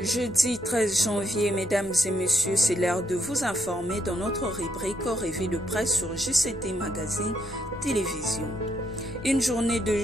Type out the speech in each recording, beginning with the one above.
Jeudi 13 janvier, mesdames et messieurs, c'est l'heure de vous informer dans notre rubrique revue de presse sur JCT Magazine Télévision. Une journée de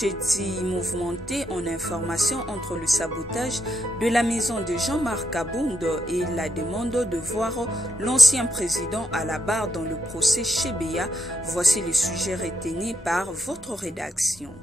jeudi mouvementée en information entre le sabotage de la maison de Jean-Marc Abounda et la demande de voir l'ancien président à la barre dans le procès Chebea. Voici les sujets retenus par votre rédaction.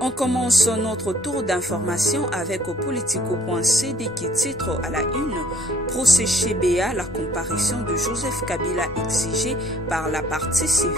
On commence notre tour d'information avec Politico.cd qui titre à la une « Procès Chebea, la comparution de Joseph Kabila exigée par la partie civile ».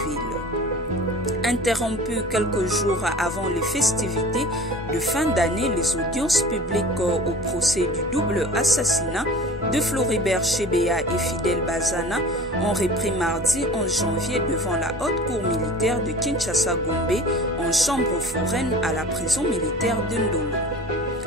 Interrompu quelques jours avant les festivités de fin d'année, les audiences publiques au procès du double assassinat de Floribert Chebea et Fidel Bazana ont repris mardi 11 janvier devant la haute cour militaire de Kinshasa-Gombe en chambre foraine à la prison militaire de Ndolo.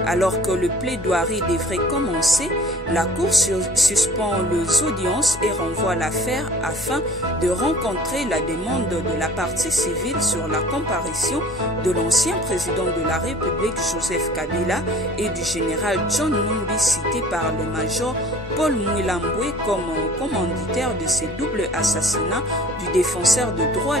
Alors que le plaidoirie devrait commencer, la Cour suspend les audiences et renvoie l'affaire afin de rencontrer la demande de la partie civile sur la comparution de l'ancien président de la République Joseph Kabila et du général John Numbi cité par le major Paul Mouilambwe comme commanditaire de ces doubles assassinats du défenseur des droits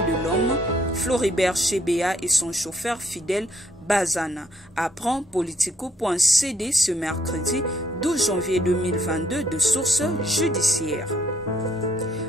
de l'homme Floribert Chebea et son chauffeur Fidel Bazana, apprend Politico.cd ce mercredi 12 janvier 2022 de sources judiciaires.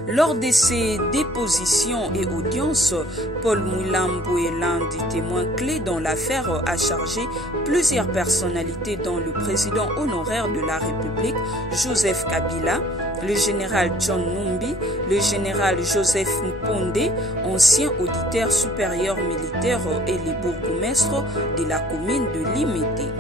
Lors de ces dépositions et audiences, Paul Mouilambwe, l'un des témoins clés dans l'affaire, a chargé plusieurs personnalités dont le président honoraire de la République, Joseph Kabila, le général John Numbi, le général Joseph Mpondé, ancien auditeur supérieur militaire et les bourgmestres de la commune de Limete.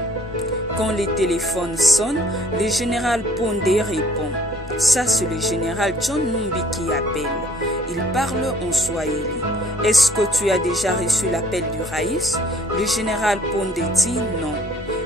Quand les téléphones sonnent, le général Pondé répond. Ça, c'est le général John Numbi qui appelle. Il parle en swahili. Est-ce que tu as déjà reçu l'appel du Raïs? Le général Pondé dit non.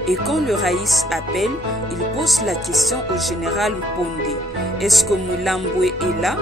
Et quand le Raïs appelle, il pose la question au général Pondé. Est-ce que Mouilambwe est là?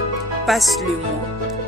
Passe-le-moi.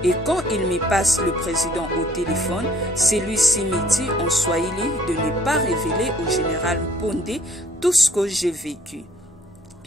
Et quand il me passe le président au téléphone, celui-ci me dit en swahili de ne pas révéler au général Pondé tout ce que j'ai vécu.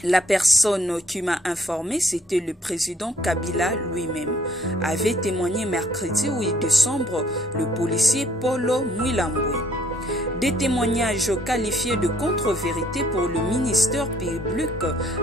La personne qui m'a informé, c'était le président Kabila lui-même, avait témoigné mercredi 8 décembre le policier Paulo Mouilambwe. Des témoignages qualifiés de contre-vérité pour le ministère public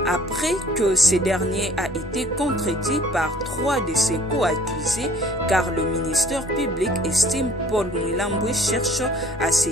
après que ce dernier a été contredit par 3 de ses co-accusés car le ministère public estime Paul Mouilambwe cherche à se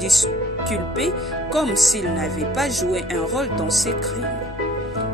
disculper comme s'il n'avait pas joué un rôle dans ces crimes.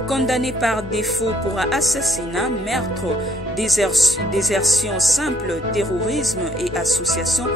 Condamné par défaut pour assassinat, meurtre, désertion simple, terrorisme et association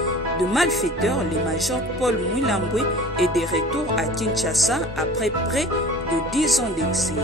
de malfaiteurs, le major Paul Mouilambwe est de retour à Kinshasa après près de 10 ans d'exil.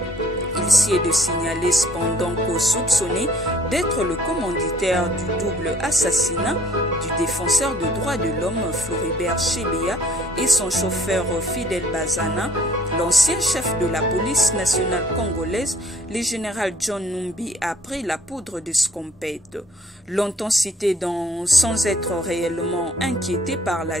Il s'y est de signaler cependant qu'au soupçonné d'être le commanditaire du double assassinat du défenseur des droits de l'homme Floribert Chebea et son chauffeur Fidel Bazana, l'ancien chef de la police nationale congolaise, le général John Numbi, a pris la poudre de scompette. Longtemps cité sans être réellement inquiété par la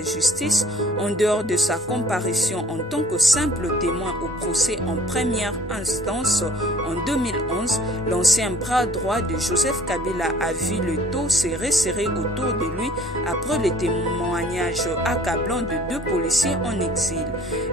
justice, en dehors de sa comparution en tant que simple témoin au procès en première instance en 2011, l'ancien bras droit de Joseph Kabila a vu le taux se resserrer autour de lui après les témoignages accablants de 2 policiers en exil,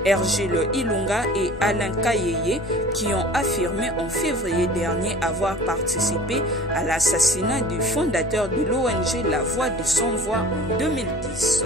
Hergile Ilunga et Alain Kayeye, qui ont affirmé en février dernier avoir participé à l'assassinat du fondateur de l'ONG La Voix de Sans Voix en 2010.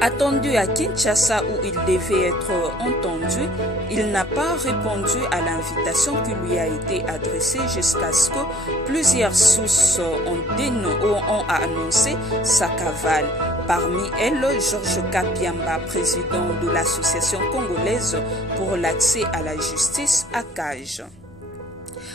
Attendu à Kinshasa où il devait être entendu, il n'a pas répondu à l'invitation qui lui a été adressée jusqu'à ce que plusieurs sources ont annoncé sa cavale. Parmi elles, Georges Kapiamba, président de l'Association congolaise pour l'accès à la justice, ACAJ.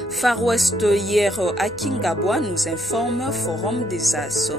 Far West hier à Kingabwa nous informe Forum des As.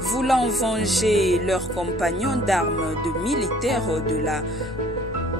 Voulant venger leurs compagnons d'armes de militaires de la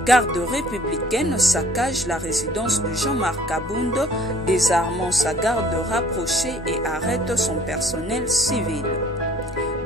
garde républicaine saccage la résidence de Jean-Marc Abounda, désarmant sa garde rapprochée et arrête son personnel civil.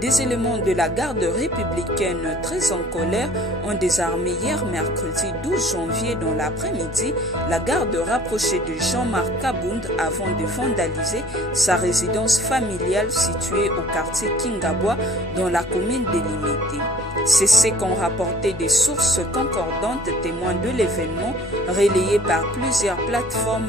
Des éléments de la garde républicaine très en colère ont désarmé hier mercredi 12 janvier dans l'après-midi la garde rapprochée de Jean-Marc Kabound avant de vandaliser sa résidence familiale située au quartier Kingabwa dans la commune délimitée. C'est ce qu'ont rapporté des sources concordantes témoins de l'événement relayé par plusieurs plateformes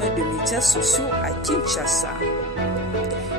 de médias sociaux à Kinshasa.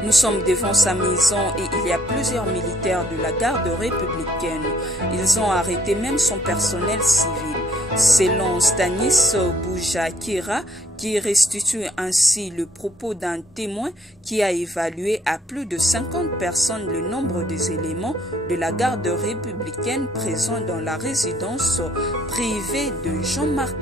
Nous sommes devant sa maison et il y a plusieurs militaires de la garde républicaine. Ils ont arrêté même son personnel civil. Selon Stanis Boujakira, qui restitue ainsi le propos d'un témoin qui a évalué à plus de 50 personnes le nombre des éléments de la garde républicaine présents dans la résidence privée de Jean-Marc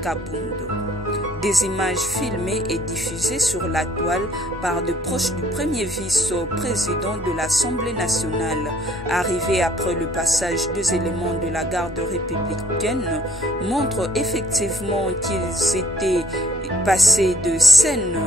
Kabound. Des images filmées et diffusées sur la toile par de proches du premier vice-président de l'Assemblée nationale, arrivé après le passage des éléments de la garde républicaine, montrent effectivement qu'ils étaient passés de scènes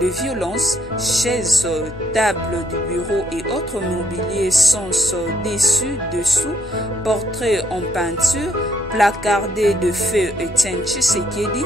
de violence, chaises, tables du bureau et autres mobiliers sens dessus-dessous, portraits en peinture, placardés de feu Etienne Tshisekedi,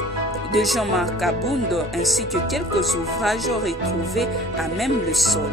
de Jean-Marc Kabound ainsi que quelques ouvrages retrouvés à même le sol.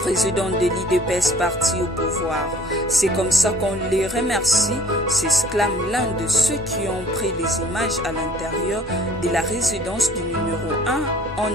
Président de l'IDPS parti au pouvoir. C'est comme ça qu'on les remercie, s'exclame l'un de ceux qui ont pris les images à l'intérieur de la résidence du numéro 1 en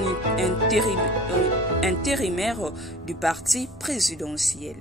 intérimaire du parti présidentiel.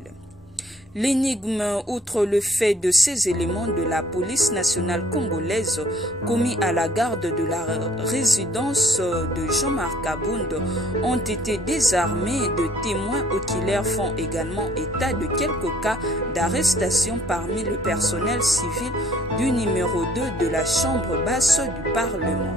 L'énigme, outre le fait de ces éléments de la police nationale congolaise commis à la garde de la résidence de Jean-Marc Kabound, ont été désarmés de témoins oculaires font également état de quelques cas d'arrestation parmi le personnel civil du numéro 2 de la chambre basse du Parlement.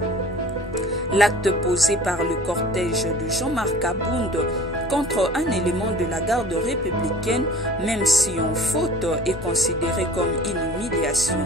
L'acte posé par le cortège de Jean-Marc Kabound contre un élément de la garde républicaine, même si en faute, est considéré comme une humiliation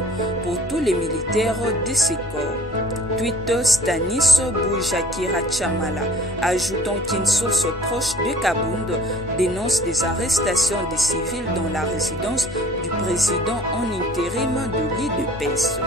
pour tous les militaires de ces corps. Tweet Stanis Boujakira Chamala, ajoutant qu'une source proche de Kabound dénonce des arrestations des civils dans la résidence du président en intérim de l'IDPS.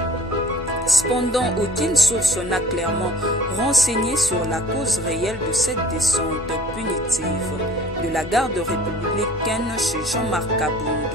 Cependant, aucune source n'a clairement renseigné sur la cause réelle de cette descente punitive de la garde républicaine chez Jean-Marc Kabound.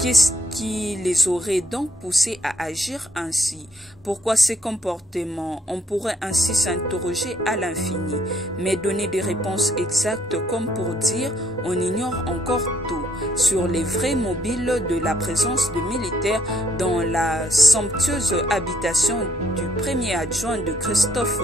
Qu'est-ce qui les aurait donc poussés à agir ainsi? Pourquoi ces comportements? On pourrait ainsi s'interroger à l'infini, mais donner des réponses exactes comme pour dire on ignore encore tout sur les vrais mobiles de la présence de militaires dans la somptueuse habitation du premier adjoint de Christophe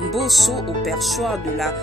Mbosso au perchoir de la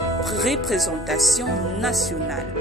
représentation nationale.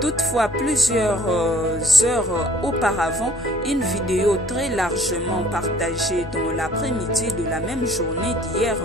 Toutefois, plusieurs heures auparavant, une vidéo très largement partagée dans l'après-midi de la même journée d'hier,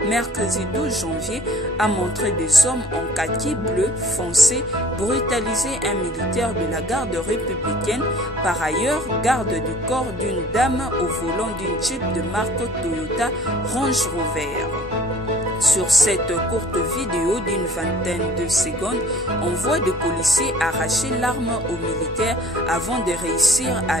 mercredi 12 janvier, a montré des hommes en kaki bleu foncé brutaliser un militaire de la garde républicaine, par ailleurs garde du corps d'une dame au volant d'une Jeep de marque Toyota Range Rover. Sur cette courte vidéo d'une vingtaine de secondes, on voit des policiers arracher l'arme aux militaires avant de réussir à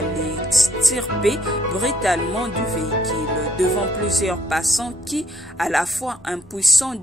l'extirper brutalement du véhicule devant plusieurs passants qui, à la fois impuissants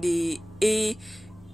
et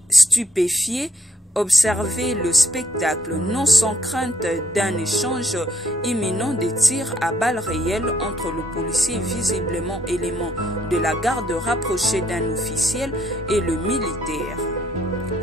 stupéfiés, observer le spectacle, non sans crainte d'un échange imminent de tirs à balles réelles entre le policier visiblement élément de la garde rapproché d'un officiel et le militaire.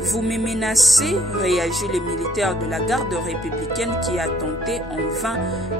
Vous me menacez, réagit le militaire de la garde républicaine qui a tenté en vain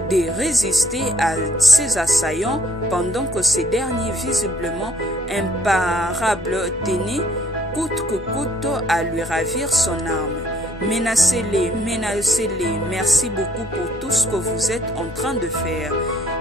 de résister à ses assaillants pendant que ces derniers, visiblement imparables, tenaient coûte que coûte à lui ravir son arme. Menacez-les, menacez-les, merci beaucoup pour tout ce que vous êtes en train de faire.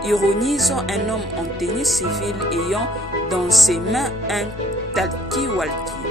Ironise un homme en tenue civile ayant dans ses mains un talkie-walkie.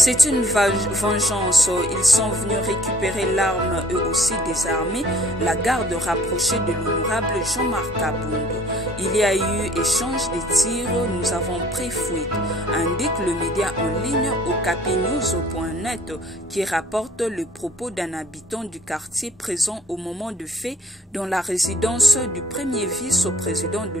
C'est une vengeance. Ils sont venus récupérer l'arme, eux aussi désarmés, la garde rapprochée de l'honorable Jean-Marc Kabound. Il y a eu échange de tirs, nous avons pris fuite, indique le média en ligne okapinews.net qui rapporte le propos d'un habitant du quartier présent au moment de fait dans la résidence du premier vice-président de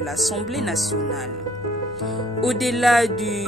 l'Assemblée nationale. Au-delà du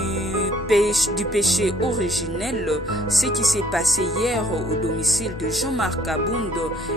péché originel, ce qui s'est passé hier au domicile de Jean-Marc Kabound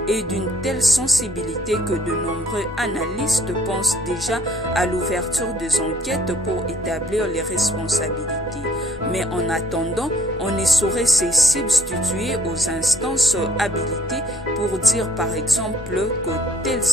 est d'une telle sensibilité que de nombreux analystes pensent déjà à l'ouverture des enquêtes pour établir les responsabilités. Mais en attendant, on ne saurait se substituer aux instances habilitées pour dire par exemple que tels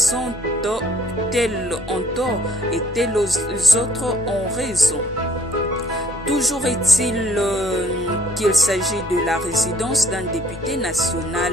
ont tort et tels autres ont raison. Toujours est-il qu'il s'agit de la résidence d'un député national.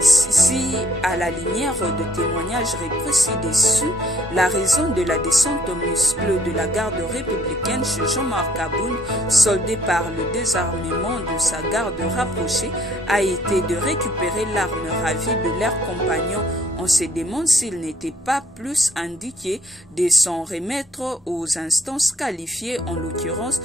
Si, à la lumière de témoignages ci-dessus, la raison de la descente musclée de la garde républicaine chez Jean-Marc Kabound, soldée par le désarmement de sa garde rapprochée, a été de récupérer l'arme ravie de leurs compagnons, on se demande s'il n'était pas plus indiqué de s'en remettre aux instances qualifiées, en l'occurrence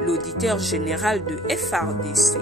l'auditeur général de FARDC.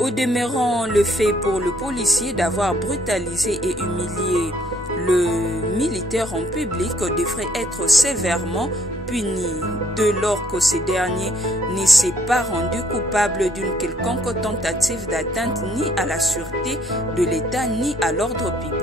Au demeurant, le fait pour le policier d'avoir brutalisé et humilié le militaire en public devrait être sévèrement puni dès lors que ce dernier ne s'est pas rendu coupable d'une quelconque tentative d'atteinte ni à la sûreté de l'État ni à l'ordre public.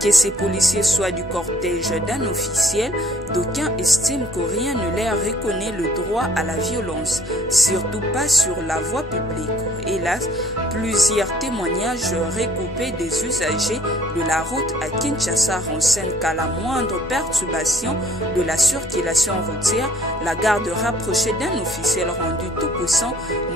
Que ces policiers soient du cortège d'un officiel, d'aucuns estiment que rien ne leur reconnaît le droit à la violence, surtout pas sur la voie publique. Hélas, plusieurs témoignages recoupés des usagers de la route à Kinshasa renseignent qu'à la moindre perturbation de la circulation routière, la garde rapprochée d'un officiel rendu tout puissant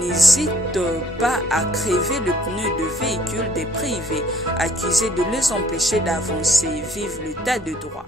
n'hésite pas à crever le pneu de véhicules des privés, accusés de les empêcher d'avancer. Vive l'état de droit.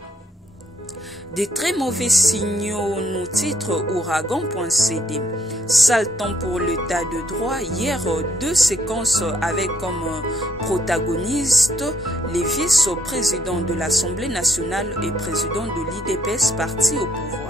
Des très mauvais signaux, nous titre ouragan.cd. Sale temps pour l'état de droit. Hier, deux séquences avec comme protagonistes les vice-présidents de l'Assemblée nationale et président de l'IDPS parti au pouvoir.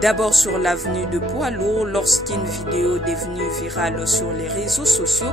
D'abord sur l'avenue de Poids-Lourd, lorsqu'une vidéo devenue virale sur les réseaux sociaux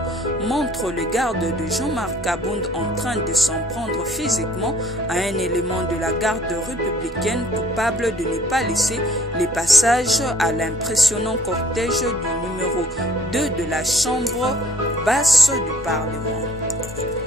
montre le garde de Jean-Marc Kabound en train de s'en prendre physiquement à un élément de la garde républicaine coupable de ne pas laisser les passages à l'impressionnant cortège du numéro 2 de la Chambre basse du Parlement.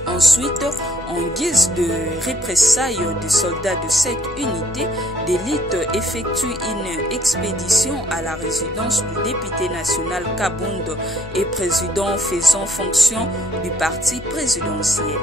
Ensuite, en guise de représailles, des soldats de cette unité d'élite effectuent une expédition à la résidence du député national Kabound et président faisant fonction du parti présidentiel.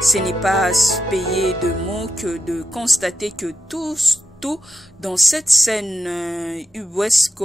Ce n'est pas payer de mots que de constater que tout dans cette scène ubuesque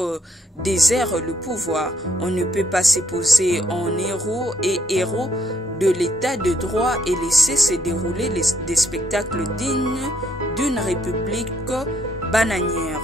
désert le pouvoir. On ne peut pas se poser en héros de l'état de droit et laisser se dérouler des spectacles dignes d'une république bananière.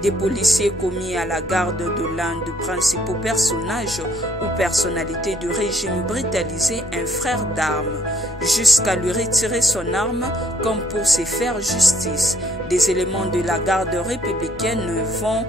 Des policiers commis à la garde de l'un des principaux personnages ou personnalités du régime brutalisé un frère d'armes, jusqu'à lui retirer son arme comme pour se faire justice. Des éléments de la garde républicaine vont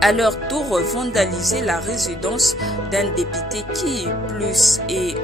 à leur tour vandaliser la résidence d'un député qui plus est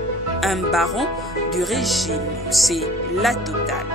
un baron du régime. C'est la totale.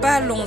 Parlons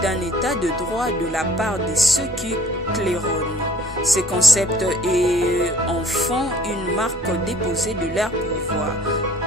d'un état de droit de la part de ceux qui claironnent. Ce concept est en fond une marque déposée de leur pouvoir.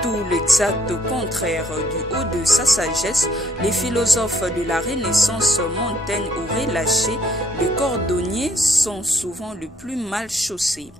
Tout l'exact contraire du haut de sa sagesse, les philosophes de la Renaissance Montaigne auraient lâché, les cordonniers sont souvent le plus mal chaussés.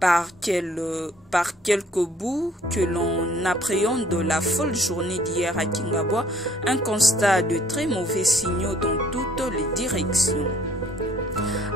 Par quelques bouts que l'on appréhende de la folle journée d'hier à Kingabwa, un constat de très mauvais signaux dans toutes les directions.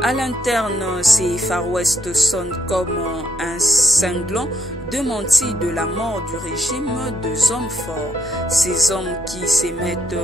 À l'interne, ces Far West sonnent comme un cinglant démenti de la mort du régime des hommes forts. Ces hommes qui se mettent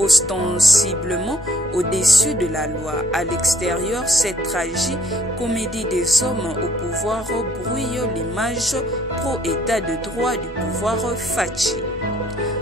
ostensiblement au-dessus de la loi. À l'extérieur, cette tragi-comédie des hommes au pouvoir brouille l'image pro-état de droit du pouvoir fachi.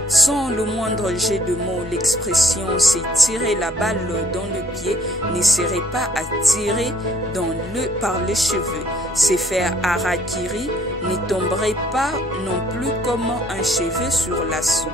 Sans le moindre jet de mots, l'expression « c'est tirer la balle dans le pied » ne serait pas à tirer par les cheveux. C'est faire harakiri ne tomberait pas non plus comme un cheveu sur la soupe.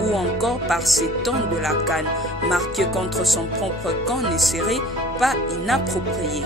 Ou encore par ses temps de la canne, marqué contre son propre camp ne serait pas inapproprié.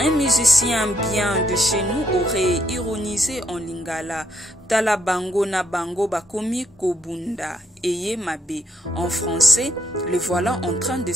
Un musicien bien de chez nous aurait ironisé en lingala Tala bango na bango bakomi kobunda eye mabe. En français, le voilà en train de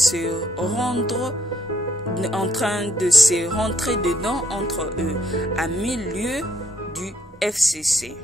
se rentrer dedans entre eux, à 1000 lieues du FCC.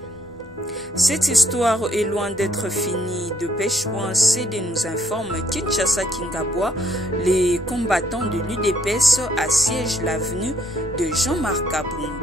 Cette histoire est loin d'être finie. Dépêche.cd nous informe Kinshasa-Kingabwa, les combattants de l'UDPS assiègent l'avenue de Jean-Marc Kabound.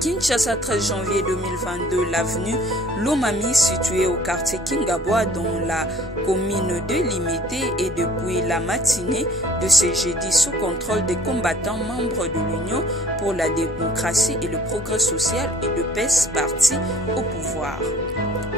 Kinshasa, 13 janvier 2022, l'avenue Lomami, située au quartier Kingabwa dans la commune de Limité, est depuis la matinée de ce jeudi sous contrôle des combattants membres de l'Union pour la démocratie et le progrès social et de PES parti au pouvoir.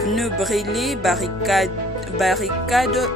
Pneus brûlés, barricades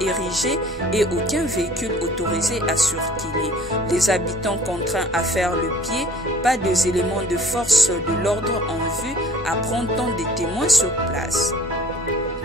érigées et aucun véhicule autorisé à circuler. Les habitants contraints à faire le pied, pas des éléments de force de l'ordre en vue, apprend-on des témoins sur place.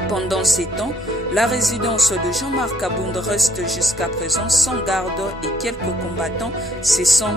Pendant ces temps, la résidence de Jean-Marc Kabound reste jusqu'à présent sans garde et quelques combattants se sont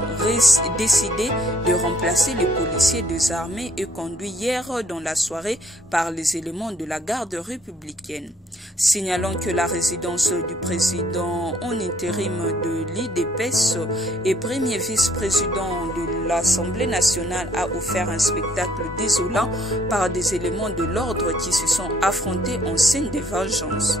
décidés de remplacer les policiers désarmés et conduits hier dans la soirée par les éléments de la garde républicaine. Signalons que la résidence du président en intérim de l'IDPS et premier vice-président de l'Assemblée nationale a offert un spectacle désolant par des éléments de l'ordre qui se sont affrontés en scène de vengeance.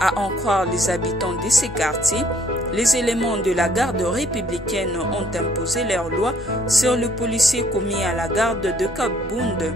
À en croire les habitants de ces quartiers, les éléments de la garde républicaine ont imposé leur loi sur le policier commis à la garde de Kabound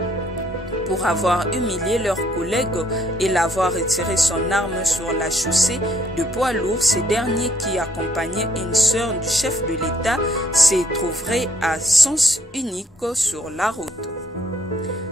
pour avoir humilié leurs collègues et l'avoir retiré son arme sur la chaussée de poids lourd. Ces derniers qui accompagnaient une sœur du chef de l'État se trouveraient à sens unique sur la route.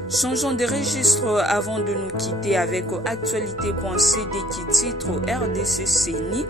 Changeons de registre avant de nous quitter avec actualité.cd qui titre RDC CENI.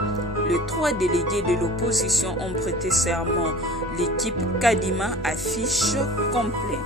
Les 3 délégués de l'opposition ont prêté serment. L'équipe Kadima affiche complet.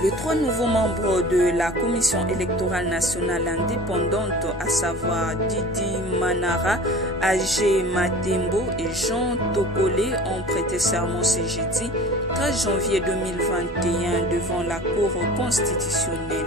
Les 3 nouveaux membres de la Commission électorale nationale indépendante, à savoir Didi Manara, Agé Matembo et Jean Tokole, ont prêté serment ce jeudi 13 janvier 2021 devant la Cour constitutionnelle.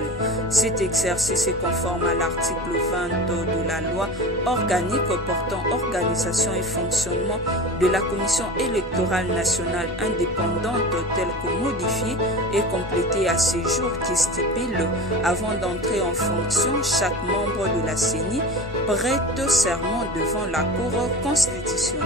Cet exercice est conforme à l'article 20 de la loi organique portant organisation et fonctionnement de la Commission électorale nationale indépendante telle que modifiée et complétée à ce jour qui stipule avant d'entrer en fonction, chaque membre de la CENI prête serment devant la Cour constitutionnelle.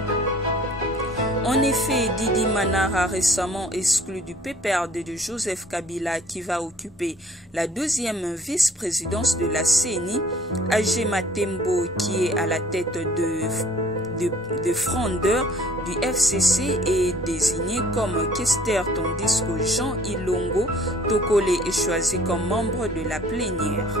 En effet, Didi Manara, récemment exclu du PPRD de Joseph Kabila, qui va occuper la 2e vice-présidence de la CENI, Agé Matembo, qui est à la tête de frondeur du FCC, est désigné comme questeur, tandis que Jean Ilongo Tokole est choisi comme membre de la plénière.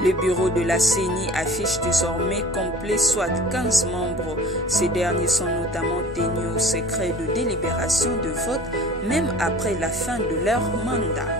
Le bureau de la CENI affiche désormais complet, soit 15 membres. Ces derniers sont notamment tenus au secret de délibération de vote, même après la fin de leur mandat.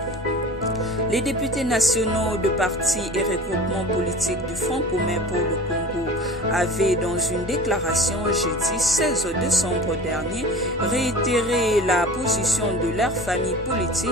Les députés nationaux de partis et regroupements politiques du Front commun pour le Congo avaient, dans une déclaration jeudi 16 décembre dernier, réitéré la position de leur famille politique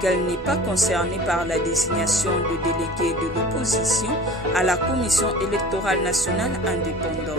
qu'elle n'est pas concernée par la désignation de délégués de l'opposition à la Commission électorale nationale indépendante.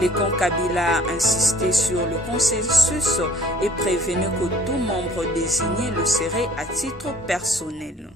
Le camp Kabila a insisté sur le consensus et prévenu que tout membre désigné le serait à titre personnel.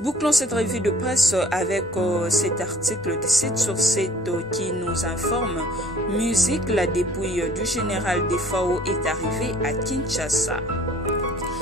Bouclons cette revue de presse avec cet article de 7 sur 7 qui nous informe « Musique, la dépouille du général Defao est arrivée à Kinshasa ».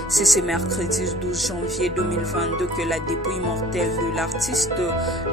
C'est ce mercredi 12 janvier 2022 que la dépouille mortelle de l'artiste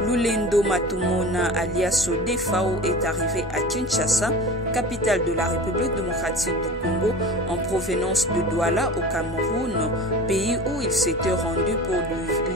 Lulendo Matumona alias Defao est arrivée à Kinshasa, capitale de la République démocratique du Congo, en provenance de Douala au Cameroun, pays où il s'était rendu pour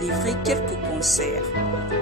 livrer quelques concerts.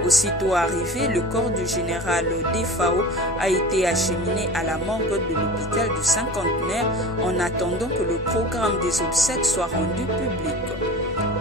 Aussitôt arrivé, le corps du général Defao a été acheminé à la morgue de l'hôpital du Cinquantenaire en attendant que le programme des obsèques soit rendu public.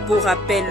Pour rappel,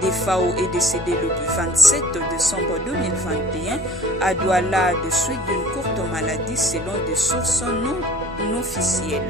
Defao est décédé le 27 décembre 2021 à Douala de suite d'une courte maladie selon des sources non officielles.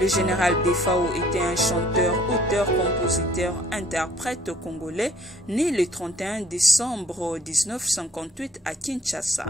Le général Defao était un chanteur, auteur, compositeur, interprète congolais, né le 31 décembre 1958 à Kinshasa.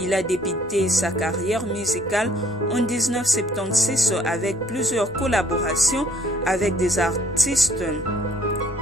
Il a débuté sa carrière musicale en 1976 avec plusieurs collaborations avec des artistes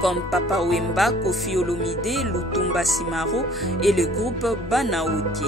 comme Papa Wemba, Kofi Olomide, Lutumba Simaro et le groupe Banaoki.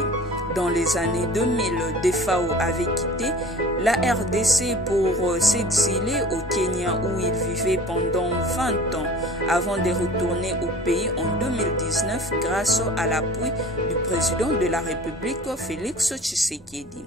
Dans les années 2000, Defao avait quitté la RDC pour s'exiler au Kenya où il vivait pendant 20 ans avant de retourner au pays en 2019 grâce à l'appui du président de la République Félix Tshisekedi.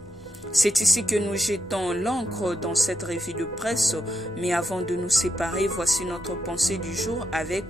C'est ici que nous jetons l'encre dans cette revue de presse, mais avant de nous séparer, voici notre pensée du jour avec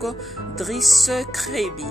Driss Crébi.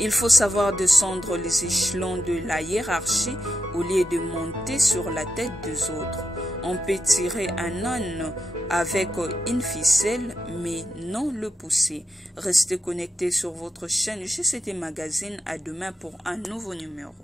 Il faut savoir descendre les échelons de la hiérarchie au lieu de monter sur la tête des autres. On peut tirer un âne avec une ficelle, mais non le pousser. Restez connectés sur votre chaîne GCT Magazine. À demain pour un nouveau numéro.